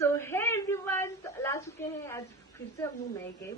सो hey everyone, तो ला चुके हैं आज फिर से हम लोग नए गेम।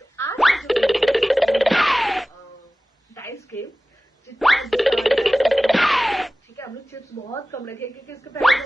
तो आज का जो डाइस गेम, जितना ठीक है, हम लोग चिप्स बहुत कम रखे क्योंकि इसके पहले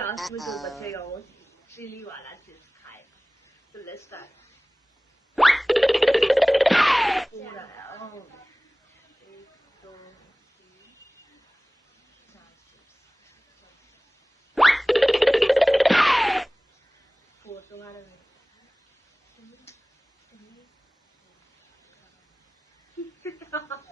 लास्ट में जो बचेगा वो चिली वाला चिप्स खाएगा। तो लेट्स स्टार्ट।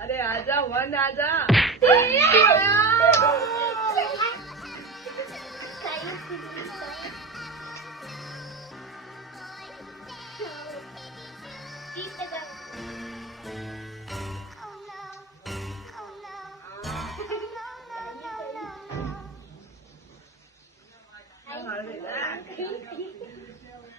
अरे आजा वन आजा।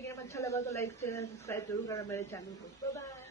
गेम अच्छा लगा तो लाइक शेयर सब्सक्राइब जरूर करना मेरे चैनल को। Bye bye.